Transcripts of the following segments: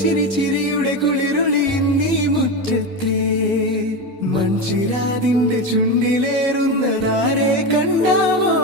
ചിരി ചിരിയുടെ കുളിരൊളി നീ മുറ്റത്തെ മൺചിരാതിന്റെ ചുണ്ടിലേറുന്നതാരെ കണ്ടാവോ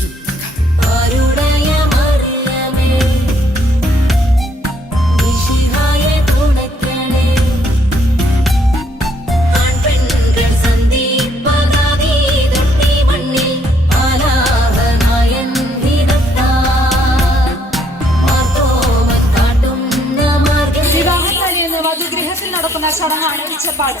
ചടങ്ങാണ് ഇച്ചപ്പാട്.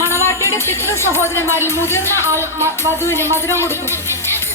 മണവാട്ടിയുടെ പിതൃ സഹോദരന്മാരിൽ മുതിർന്ന ആൾ വധുവിന് മധുരം കൊടുക്കും.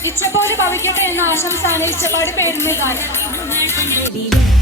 ഇച്ചപ്പോര് ഭവിക്കട്ടെ എന്ന ആശംസയാണ് ഇച്ചപ്പാട് പേരിന് ഗാനം.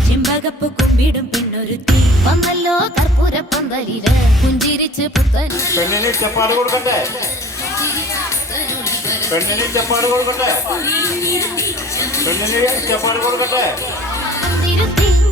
ചെമ്പകപ്പ് കുമ്പിടും പെണ്ണൊരുത്തി വന്നല്ലോ കർപ്പൂരപ്പന്തലില് പുഞ്ചിരിച്ച് പുത്തൻ പെണ്ണിന് ഇച്ചപ്പാട് കൊടുക്കട്ടെ, പെണ്ണിന് ഇച്ചപ്പാട് കൊടുക്കട്ടെ, പെണ്ണിന് ഇച്ചപ്പാട് കൊടുക്കട്ടെ.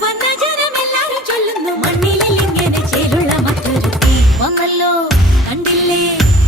വന്ന ജനമെല്ലാരും ചൊല്ലുന്നു മണ്ണിലിങ്ങനെ ചേലുള്ള മറ്റൊരുത്തി വന്നല്ലോ കണ്ടില്ലേ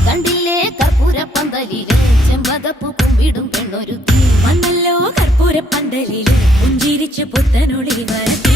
കണ്ടില്ലേ കർപ്പൂരപ്പന്തലില് ചെമ്പകപ്പ് കുമ്പിടും പെണ്ണൊരുത്തി വന്നല്ലോ കർപ്പൂരപ്പന്തലില് പുഞ്ചിരിച്ച് പുത്തനൊളി വരത്തി.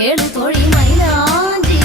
കേളു തോഴി മൈലാഞ്ചി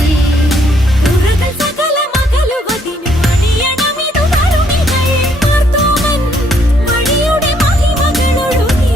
ഉറകൾ സകല മകളുവതിനു അണിയണമിതു തരുണികൾ മാർത്തോമൻ വഴിയുടെ മഹിമകളൊഴുകി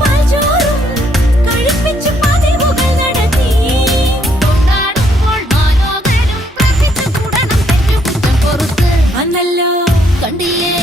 പാൽചോറും കഴിപ്പിച്ചു പതിവുകൾ നടത്തി കൊണ്ടാടുമ്പോൾ മാലോകരും പ്രാർത്ഥിച്ചു കൂടണം തെറ്റുകുറ്റം പൊറുത്ത് അന്നല്ലോ കണ്ടില്ലേ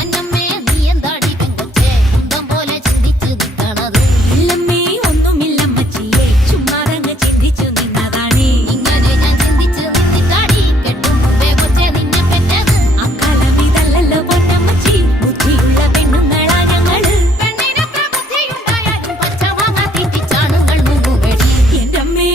അന്നമ്മേ നീ എന്താടി പെങ്കച്ചേ കുന്തം പോലെ ചിന്തിച്ചു നിൽക്കണത് ഇല്ലമ്മേ ഒന്നുമില്ലമ്മച്ചിയേ ചുമ്മാതങ്ങ് ചിന്തിച്ചു നിന്നതാണേ ഇങ്ങനെ ഞാൻ ചിന്തിച്ചു നിന്നിട്ടാടി കെട്ടും മുമ്പേ കൊച്ചേ നിന്നെ പെറ്റത് അക്കാലം ഇതല്ലല്ലോ പൊന്നമ്മച്ചി ബുദ്ധിയുള്ള പെണ്ണുങ്ങളാ ഞങ്ങള് പെണ്ണിനത്ര ബുദ്ധിയുണ്ടായാലും പച്ചവാങ്ങ തീറ്റിച്ചാണുങ്ങൾ മുങ്ങുവെടി എന്റെ അമ്മേ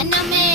അന്നമ്മേ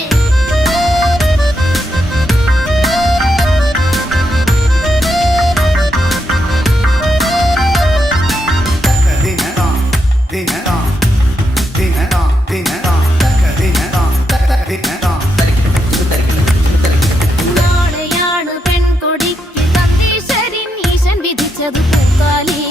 നാളെയാണ് പെൺകൊടിക്ക് തന്തീശ്വരൻ ഈശൻ വിധിച്ചത് പൂക്കാലി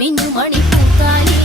മിന്നുമണി പൂക്കാലി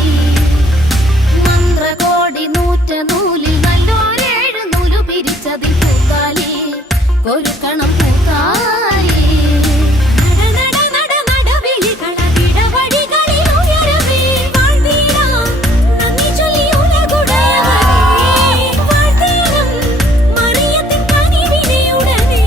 മന്ത്രകോടി നൂറ്റ നൂലിൽ നല്ലോരേഴ് നൂലു പിരിച്ചതിൽ പൂക്കാലി കൊരുക്കണം പൂക്കാലി നട നട നടവിളികള ഇടവഴികളിൽ ഉയരവേ വാഴ്ത്തിടാം നന്ദി ചൊല്ലി ഉലകുടയവരേ വാഴ്ത്തിടാം മറിയത്തിൻ കനിവിനെയുടനെ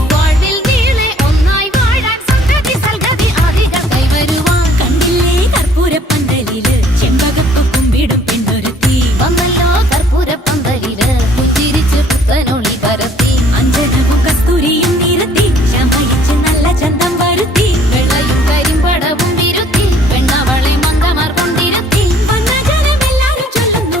വാഴ്വിൽ നീളെ ഒന്നായി വാഴാൻ സന്തതി സൽഗതി ആദികൾ കൈവരുവാൻ കണ്ടില്ലേ കർപ്പൂരപ്പന്തലില് ചെമ്പകപ്പ് കുമ്പിടും പെണ്ണൊരുത്തി വന്നല്ലോ കർപ്പൂരപ്പന്തലില് പുഞ്ചിരിച്ച് പുത്തനൊളി പരത്തി അഞ്ജനവും കസ്തൂരിയും നിരത്തി ശമയിച്ച് നല്ല ചന്തം വരുത്തി വെള്ളയും കരിമ്പടവും വിരുത്തി പെണ്ണവളെ മന്ദമാർ കൊണ്ടിരുത്തി വന്ന ജനമെല്ലാരും ചൊല്ലുന്നു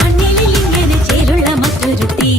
മണ്ണിലിൽ ഇങ്ങനെ ചേലുള്ള മറ്റൊരുത്തി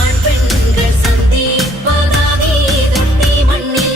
ആൺപെൺകൾ സന്ധിപ്പതാനീ തൊട്ടി മണ്ണിൽ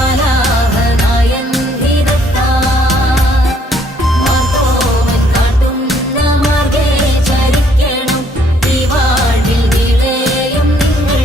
ആലാഹനായൻ മാർത്തോമൻ കാട്ടുന്ന മാർഗേ ചരിക്കണം ഈ വാഴ്വിൽ നിളയും നിങ്ങൾ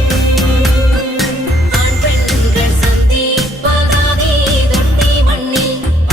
ആൺപെൺകൾ സന്ധിപ്പതാനീ തൊട്ടി മണ്ണിൽ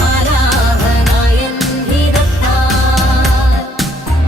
ആലാഹനായൻ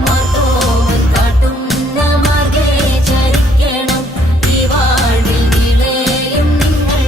മാർത്തോമൻ കാട്ടുന്ന മാർഗേ ചരിക്കണം ഈ വാഴ്വിൽ നിളയും നിങ്ങൾ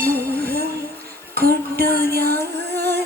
മോഹം കൊണ്ടു ഞാൻ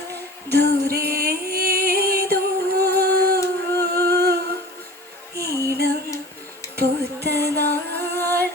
ദൂരേതോ ഈണം പൂത്തനാൾ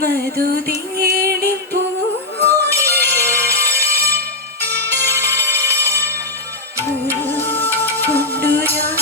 മധു തേടിപ്പോയി മോഹം കൊണ്ടു ഞാൻ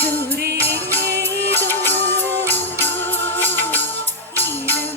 ദൂരേതോ ഈണം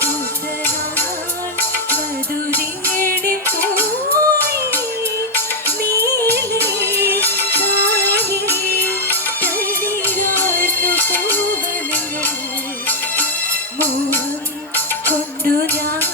പൂത്തനാൾ മധു തേടിപ്പോയി നീലേ താഴെ തളിരാർന്നു പൂവനങ്ങൾ മോഹം കൊണ്ടു ഞാൻ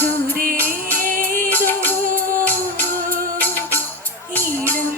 ദൂരേതോ ഈണം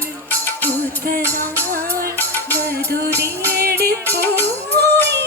പൂത്തനാൾ മധു തേടിപ്പോയി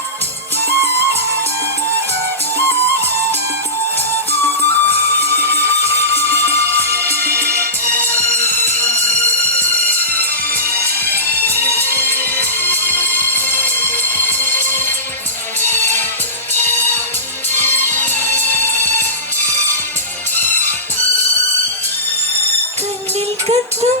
കണ്ണിൽ കത്തും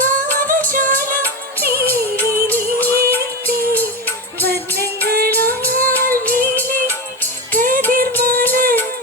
വാനജാലം നീലി നീർത്തി വർണ്ണങ്ങളാൽ നീലി കതിർമാല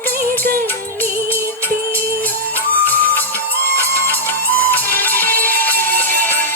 കൈകൾ നീട്ടി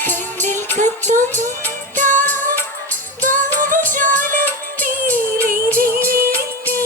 കണ്ണിൽ കത്തും വാനജാലം നീലി നീർത്തി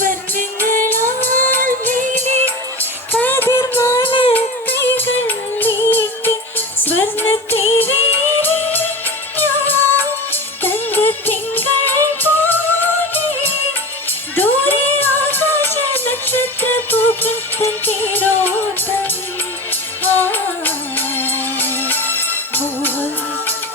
വർണ്ണങ്ങളാൽ നീലി കതിർമാല കൈകൾ നീട്ടി സ്വർണ്ണത്തിരേറി ഞാൻ തങ്കത്തിങ്കൾ പോലെ ദൂരെ ആകാശ നക്ഷത്രപൂക്കൾ തൻ തേരോട്ടം മോഹം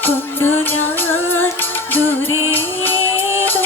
കൊണ്ടു ഞാൻ ദൂരേതോ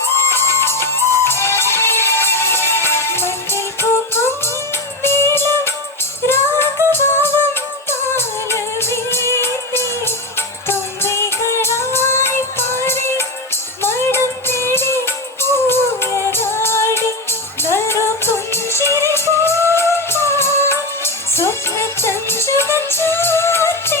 സ്വപ്നത്തഞ്ചുകം ചാർത്തി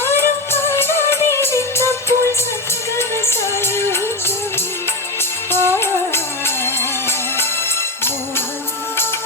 ആരും കാണാതെ നിന്നപ്പോൾ സങ്കട സായുജ്യം മോഹം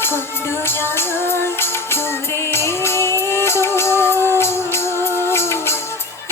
കൊണ്ടു ഞാൻ ദൂരേതോ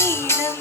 ഈണം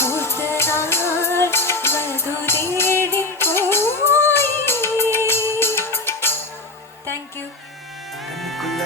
പൂത്തനാൾ വധു തേടിപ്പോയി. Thank you. கண்ணுக்குள்ள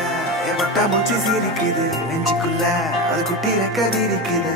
என் வட்டாமூச்சி சிரிக்குது, நெஞ்சுக்குள்ள அது குட்டி ரெக்கது இருக்குது.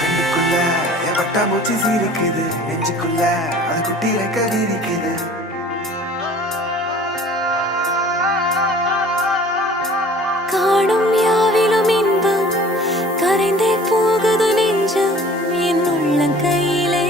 கண்ணுக்குள்ள என் வட்டாமூச்சி சிரிக்குது, நெஞ்சுக்குள்ள அது குட்டி ரெக்கது இருக்குது. காணும் யாவிலும் இன்பம் கரைந்தே போகுது நெஞ்சம் என் உள்ளங்கையிலே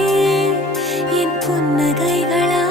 என் புன்னகைகளா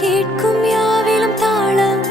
கேட்கும் யாவிலும் தாளம்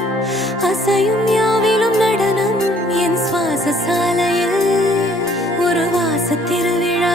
அசையும் யாவிலும் நடனம் என் சுவாச சாலையில் ஒரு வாச திருவிழா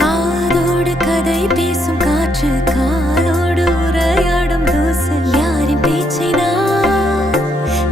காதோடு கதை பேசும் காற்று காலோடு உரையாடும் தூசு யாரின் பேச்சை நான்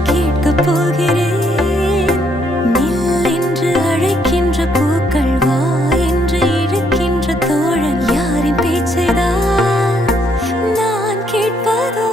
கேட்கப் போகிறேன். நில் என்று அழைக்கின்ற பூக்கள் வா என்று இழுக்கின்ற தோழன் யாரின் பேச்சைதான் நான் கேட்பதோ.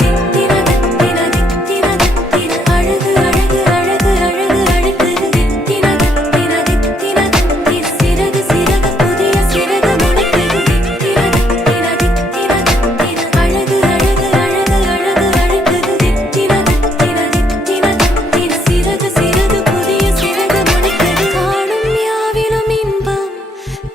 தித்தின தித்தின தித்தின தித்தின அழகு அழகு அழகு அழகு அழகு தித்தின தித்தின தித்தின தித்தின சிறகு சிறகு புதிய சிறகு முளைக்குது தித்தின தித்தின தித்தின தித்தின அழகு அழகு அழகு அழகு அழகுது தித்தின தித்தின தித்தின தித்தின சிறகு சிறகு புதிய சிறகு முளைக்குது. காணும் யாவிலும் இன்பம்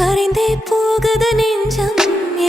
கரைந்தே போகுது நெஞ்சம்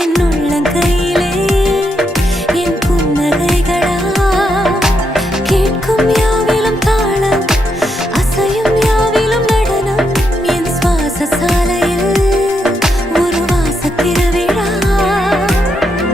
என் உள்ளங்கையிலே என் புன்னகைகளா கேட்கும் யாவிலும் தாளம் அசையும் யாவிலும் நடனம் என் சுவாச சாலையில் ஒரு வாச திருவிழா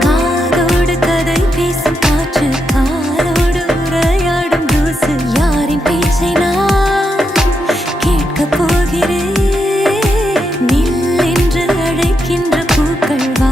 காதோடு கதை பேசும் காற்று காலோடு உரையாடும் தூசு யாரின் பேச்சை நான் கேட்கப் போகிறேன். நில் என்று அழைக்கின்ற பூக்கள் வா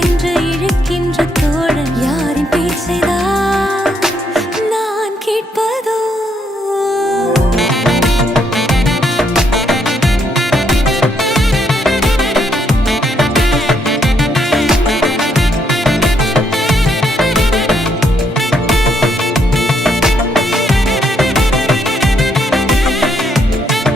என்று இழுக்கின்ற தோழன் யாரின் பேச்சைதான் நான் கேட்பதோ.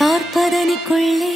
கார்பதனிக்குள்ளே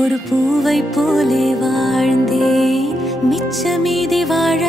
ஒரு பூவை போலே வாழ்ந்தேன் மிச்ச மீதி வாழ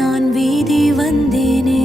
நான் வீதி வந்தேனே.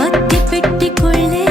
வத்தி பெட்டிக்குள்ளே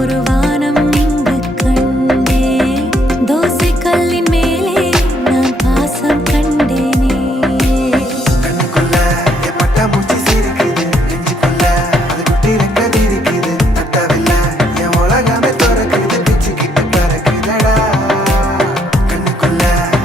ஒரு வானம் இங்கு கண்டேன் தோசை கல்லின் மேலே நான் பாசம் கண்டேனே. கண்ணுக்குள்ள என் வட்டாமூச்சி சிரிக்குது, நெஞ்சுக்குள்ள அது குட்டி ரெக்கது இருக்குது. தட்டவில்ல என் உலகமே திறக்குது, பிச்சுக்கிட்டு பறக்குதடா. கண்ணுக்குள்ள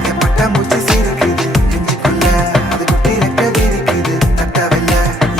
என் வட்டாமூச்சி சிரிக்குது, நெஞ்சுக்குள்ள அது குட்டி ரெக்கது இருக்குது. தட்டவில்ல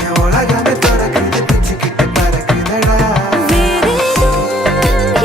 என் உலகமே திறக்குது, பிச்சுக்கிட்டு பறக்குதடா. வேறேதும்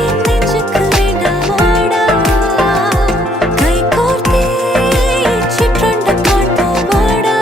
என் நெஞ்சுக்கு வேண்டாமாடா கை கோர்த்தே சிற்றண்டு காண்போமாடா.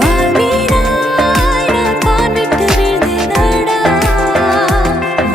வால்மீனாய் நான் வான் விட்டு வீழ்ந்தேனடா.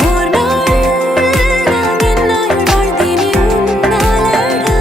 ஓர் நாளில் நான் என்னாயுள் வாழ்ந்தேனே உன்னாலடா.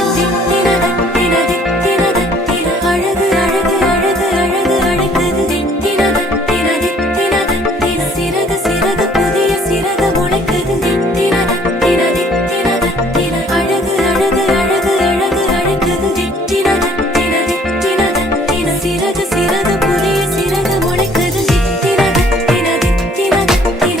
தித்தின தத்தின தித்தின தத்தின அழகு அழகு அழகு அழகு அழைக்குது தித்தின தத்தின தித்தின தத்தின சிறகு சிறகு புதிய சிறகு முளைக்குது தித்தின தத்தின தித்தின தத்தின அழகு அழகு அழகு அழகு அழைக்குது தித்தின தத்தின தித்தின தத்தின சிறகு சிறகு புதிய சிறகு முளைக்குது தித்தின தத்தின தித்தின தத்தின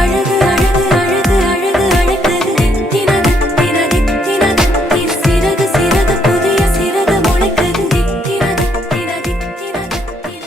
அழகு அழகு அழகு அழகு அழைக்குது தித்தின தத்தின தித்தின தத்தின சிறகு சிறகு புதிய சிறகு முளைக்குது தித்தின தத்தின தித்தின தத்தின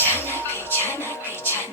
छनके छनके छन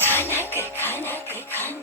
खनके खनके खन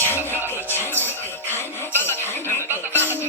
छनके छनके खनके खनके खन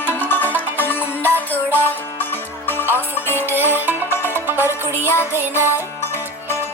मुंडा थोड़ा ऑफ बीट है पर कुड़ियां देना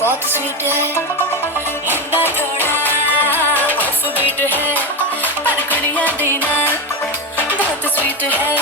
बहुत स्वीट है मुंडा थोड़ा ऑफ बीट है पर कुड़ियां देना बहुत स्वीट है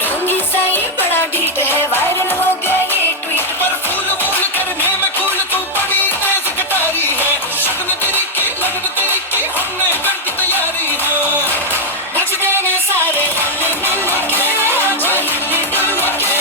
ढोंगी सही बड़ा ढीठ है वायरल हो गया ये ट्वीट पर फूल फूल करने में फूल तू बड़ी तेज कटारी है शगन तेरी की लगन तेरी की हमने कर दी तैयारी है नच देने सारे मिल के झिल्ली डुल के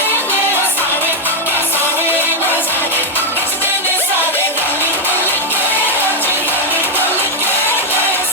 सारे के सारे नजारे नच देने सारे मिल के झिल्ली डुल के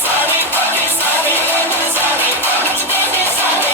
सारे के सारे नजारे नच देने सारे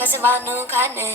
कसमानो खाने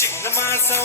ചിങ്ങമാസം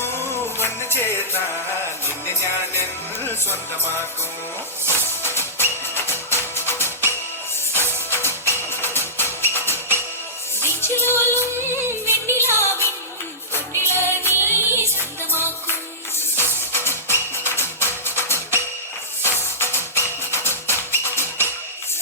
വന്നു ചേർന്നാൽ നിന്നെ ഞാനിൽ സ്വന്തമാക്കും വീച്ചിലോലും വെണ്ണിലാവിൻ പൊന്നില നീ സ്വന്തമാക്കും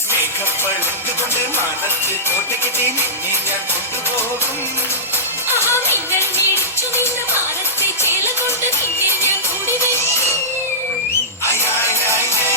മേഘപ്പഴുന്നുകൊണ്ട് മാനത്ത് കോട്ടയ്ക്കിട്ട് നിന്നെ ഞാൻ കൊണ്ടുപോകും ആഹാ മിന്നൽ മേടിച്ചു നിന്ന മാനത്തെ ചേല കൊണ്ട് നിന്നെ ഞാൻ കൂടി വെക്കും അയ്യായ്യായ്യേ.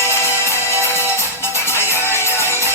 അയ്യായ്യായ്യേ.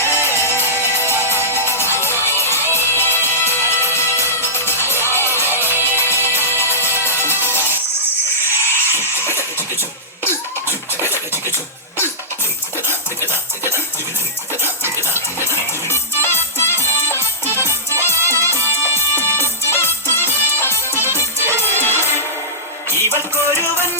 ഇവൾക്കൊരുവൻ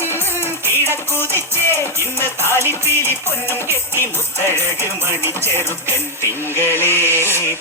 കിഴക്കുതിച്ചേ ഇന്ന് താലിപ്പീലി പൊന്നും കെട്ടി മുത്തഴക് മണിച്ചെറുക്കൻ തിങ്കളേ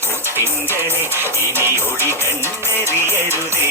പൊത്തിങ്കളെ ഇനി ഒളി കണ്ണെറിയരുതേ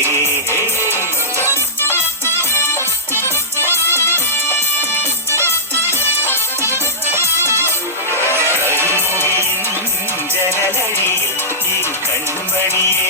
ജനലഴിയിൽ ഈ കൺമണിയെ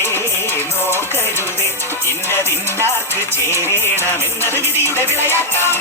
നോക്കരുതേ ഇന്നതിന്നാർക്ക് ചേരണമെന്നത് വിധിയുടെ വിളയാട്ടം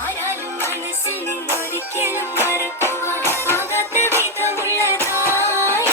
ആരാലും മനസ്സിൽ നിന്നൊരിക്കലും മറക്കുവാൻ ആകാത്ത വിധമുള്ളതായ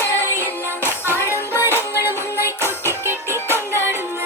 എല്ലാം ആഡംബരങ്ങളും ഒന്നായി കൂട്ടിക്കെട്ടി കൊണ്ടാടുന്ന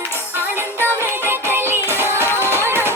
ആനന്ദമൃത കല്യാണം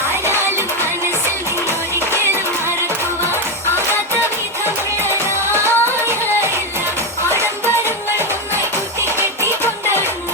ആരാലും മനസ്സിൽ നിന്നൊരിക്കലും മറക്കുവാൻ ആകാത്ത വിധമുള്ളതായ എല്ലാം ആഡംബരങ്ങളും ഒന്നായി കൂട്ടിക്കെട്ടി കൊണ്ടാടുന്ന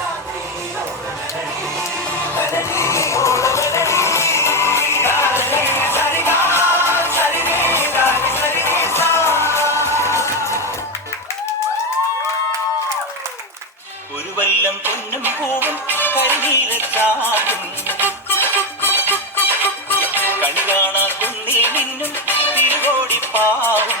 കാണാ കുന്നിൽ നിന്നും തിരുകോടിപ്പാവും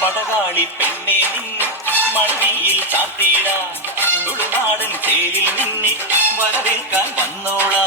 പടകാളി പെണ്ണെ നിന്നും മഴവിയിൽ ചാത്തിയിടാ തുളുനാടൻ തേരിൽ നിന്നെ വരവേൽക്കാൻ വന്നോളാ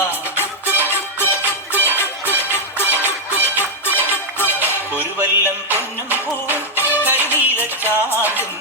ഒരു വല്ലം പൊന്നും പോവും കരിനീല ചാന്തും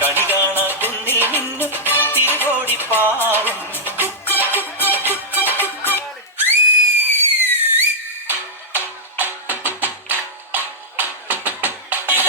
കണി കാണാ കുന്നിൽ നിന്നും തിരുകോടിപ്പാവും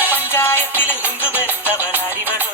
പഞ്ചായത്തില് ഹുങ്കുവരുത്തവൾ അറിവടോ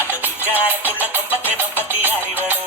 അത് വിചാരത്തുള്ള കൊമ്പത്തെ മമ്പത്തി അറിവടോ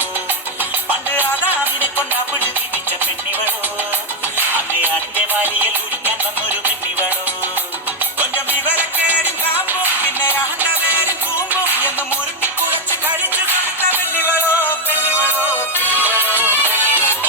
പണ്ട് ആദാമിനെ കൊണ്ടാ പിടിപ്പിച്ച പെണ്ണിവളോ അന്നേ അതിന്റെ വാലിയിൽ കുടിക്കാൻ വന്നൊരു പെണ്ണിവളോ കൊഞ്ചം വിവരക്കേടും കാമ്പും പിന്നെ അഹന്തവേരും കൂമ്പും എന്ന് മുരുട്ടി കുറച്ച് കഴിച്ചു കൊടുത്ത പെണ്ണിവളോ പെണ്ണിവളോ പെണ്ണിവളോ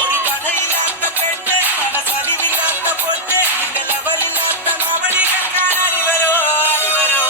ഒരു കഥയില്ലാത്ത പെണ്ണ് മനസ്സറിവില്ലാത്ത പൊണ്ണ് നിന്റെ ലവലില്ലാത്ത മാവളി കേൾക്കാൻ അറിവരോ അറിവരോ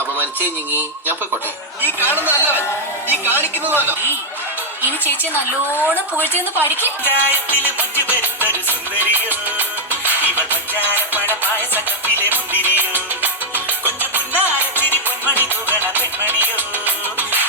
അപ്പൊ മരിച്ചേ ഞങ്ങി ഞാൻ പോയിക്കോട്ടെ. ഈ കാണുന്നതല്ല ഈ കാണിക്കുന്നതല്ല. ഇനി ചേച്ചി നല്ലോണം പുകഴ്ത്തിയൊന്ന് പഠിക്കും. പഞ്ചായത്തില് മഞ്ജു വരുത്തൊരു സുന്ദരിയോ ഇവൾ പഞ്ചാരപ്പഴ പായസക്കപ്പിലെ മുന്തിരിയോ കൊഞ്ചു പുന്നാരച്ചിരി പൊന്മണി തൂകണ പെൺമണിയോ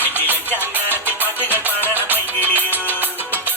നെഞ്ചിലഞ്ചാങ്കാരത്തിൽ പാട്ടുകൾ പാടണ പൈകിളിയോ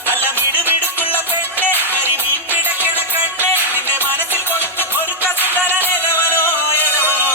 നല്ല മിടുമിടുക്കുള്ള പെണ്ണെ കരിമീൻ പിടക്കണ കണ്ണെ നിന്റെ മനസ്സിൽ കൊടുത്ത് പൊരുത്ത സുന്ദരനേതവനോ ഏതവനോ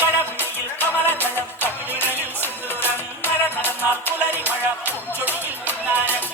കടവിളിയിൽ കമലകളം കവിളിണയിൽ സിന്ദൂരം നട നടന്നാൽ പുലരി മഴ പൂഞ്ചൊടിയിൽ പുന്നാരം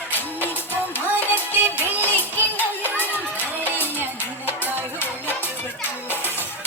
മാനത്തെ വെള്ളിക്കിണ്ണം കരളിൽ ഞാൻ നിനക്കായി ഒളിച്ചു വെച്ചു.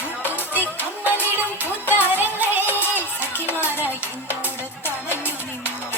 മുക്കുത്തി കമ്മലിടും പൂത്താരങ്ങൾ സഖിമാരായി എന്നോട് തടഞ്ഞു നിന്നു.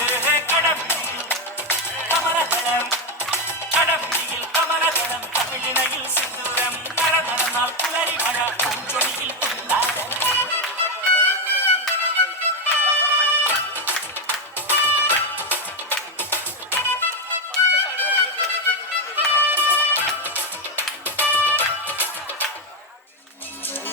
കടവിളിയിൽ കമലകളം കവിളിണയിൽ സിന്ദൂരം നട നടന്നാൽ പുലരി മഴ പൂഞ്ചൊടിയിൽ പുന്നാരം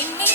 എന്നെ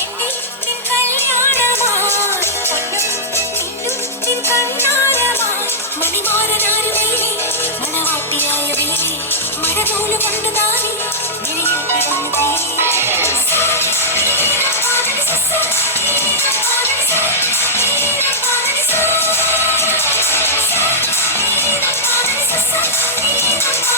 എന്നെ നിൻ കല്യാണമായി പൊന്നും നിന്നും നിൻ കണ്ണാരമായി മണിമാരനാരു വേലി മണവാട്ടിയായ വേലി മഴനൂല് കൊണ്ട് നാരി നിഴലിൽ കിടന്നു തേരി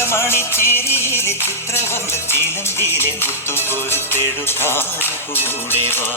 ചെല്ലമണിച്ചേരിയിലെ ചിത്രവന്ന ചീലന്തിയിലെ മുത്തുപോരുത്തെടുക്കാൻ കൂടെ വാ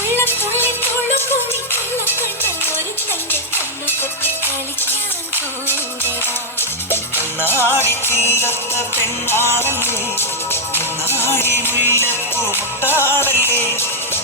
ഉള്ളം തുള്ളി തുള്ളും കൂടി കണ്ണക്കണ്ണൻ ഒരു തന്റെ കണ്ണു കൊത്തി കളിക്കാൻ കൂടെ വാ നാടി ചില്ലത്ത പെണ്ണാടല്ലേ നാടി മുല്ലപ്പൂ മുട്ടാടല്ലേ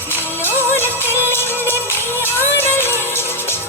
നിലോലത്തിൽ നിന്റെ നീയാണല്ലേ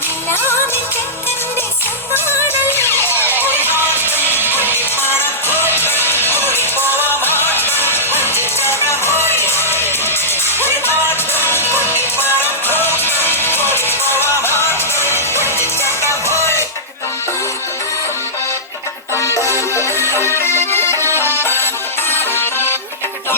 നിലാവിൻ കെട്ടന്റെ സമ്മാനല്ലേ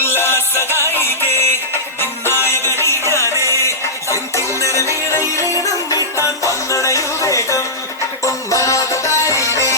ഉല്ലാസഗായികേ നിന്നായകനീയാനേ എൻ കിന്നര വീണയിലേണം വീട്ടാൻ വന്നടയു വേഗം പൊന്നാതാരിണി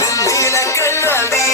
നിന്നില കണ്ണാടി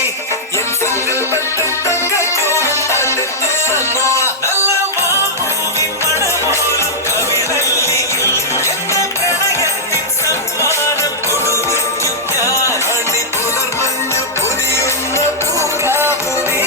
എൻ സങ്കൽപ്പത്തിൽ തങ്കച്ചോറും തന്നെത്തി വന്നോ നല്ല മാപ്പൂവിൻ മണമോലും കവിതല്ലിയിൽ എന്റെ പ്രണയത്തിൻ സമ്മാനം കൊടുവിക്കും ഞാൻ അണി പുലർമഞ്ഞു പൊരിയുന്ന പൂങ്കാവുനീ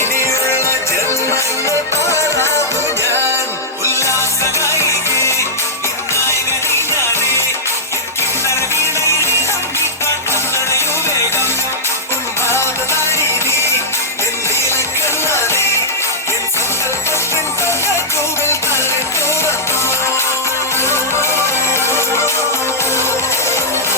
ഇനിയുള്ള ജന്മങ്ങൾ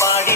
പാടി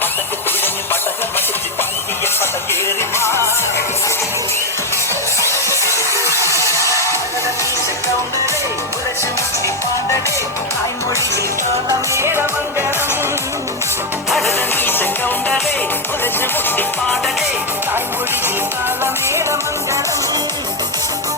പട്ടക്ക് തുഴഞ്ഞ് പട്ടക മടിച്ച് പങ്കിയ പട്ട കേറി കൗണ്ടരേ ഉരച്ചു മുട്ടി പാടടേ തായ്മൊഴിയിൽ കാലമേളമംഗളം അടനീശ കൗണ്ടരേ ഉരച്ചു മുട്ടി പാടടേ തായ്മൊഴിയിൽ കാലമേളമംഗളം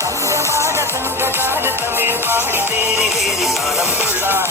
തങ്കമാന തങ്കകാല തമിഴ് പാടി തേരി താളം കൊള്ളാൻ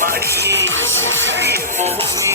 പാടി പോകുന്നേ